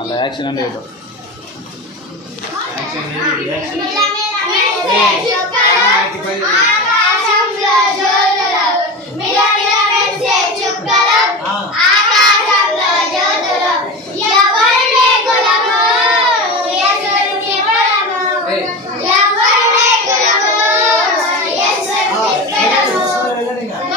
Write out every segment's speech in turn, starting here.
అలా యాక్షన్ అండి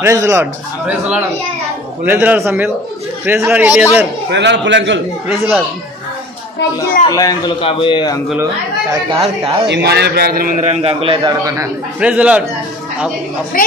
Praise the Lord. Praise the Lord. Praise the Lord, Samil. Praise the Lord, Eliezer. Praise the Lord, Pulankull. Praise the Lord. పుల్లంకులు కాబోయే uncle ఈ మానవ ప్రార్థన మందిరానికి uncle అయితే ఆడుకున్నా. Praise the Lord.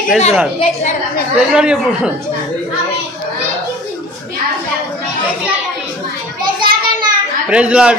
Praise the Lord. Praise the Lord చెప్పు. Praise the Lord.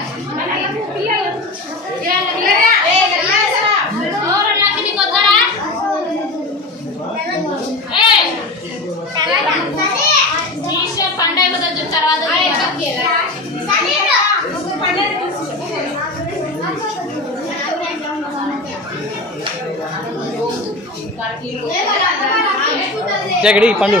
Jagadi Pandu.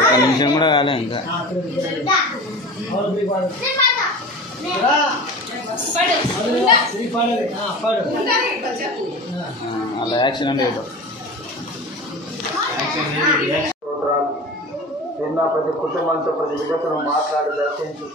ఒక నిమిషం కూడా కాలే ఇంకా. అలా యాక్షన్ అండి నిన్న ప్రతి కుటుంబంతో ప్రతి విధతను మాట్లాడి దర్శించు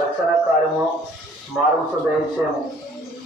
రక్షణ కార్యము మారుసు దయచేయము.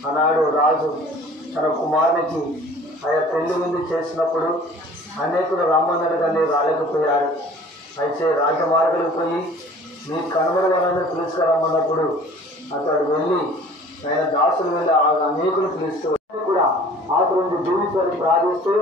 ఆనాడు రాజు తన కుమారునికి ఆయా పెళ్లి విందు చేసినప్పుడు అనేకులు రమ్మన్నారు కానీ రాలేకపోయారు. అయితే రాజమార్గులకు పోయి మీ కనుమరుగలని పిలుచుకురమ్మన్నప్పుడు అతడు వెళ్ళి ఆయన దాసులు వెళ్ళి అనేకులు పిలుస్తూ కూడా ఆతురుండి జీవితాన్ని ప్రార్థిస్తూ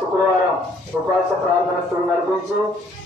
శుక్రవారం ఉపవాస ప్రార్థనలు నడిపించి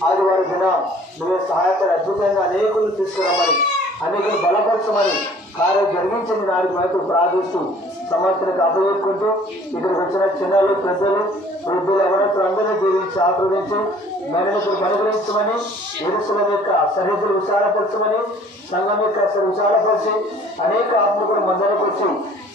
ఆదివారం దినం నువ్వే సహాయపడి అద్భుతంగా అనేకులు తీసుకురమ్మని అనేకులు బలపరచమని కార్యం జరిగించండి నాలుగు వైపు ప్రార్థిస్తూ సమస్యలకు అప్పచెప్పుకుంటూ ఇక్కడికి వచ్చిన చిన్నలు పెద్దలు వృద్ధులు ఎవరైతే అందరినీ దీవించి ఆక్రమించి మేనలకు అనుగ్రహించమని ఎరుసలం యొక్క సరిహద్దులు విశాలపరచమని సంఘం యొక్క విశాలపరిచి అనేక ఆత్మకులు మందరకు వచ్చి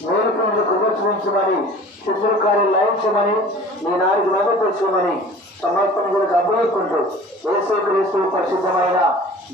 వేరుకులను కుమర్చుమించమని శుద్ధుల కార్యం లయించమని నీ నాలుగు నగపరచమని సమర్పణ కూడా అప్పచెప్పుకుంటూ యేసు క్రీస్తు పరిశుద్ధమైన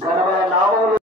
ఘనమైన నామములు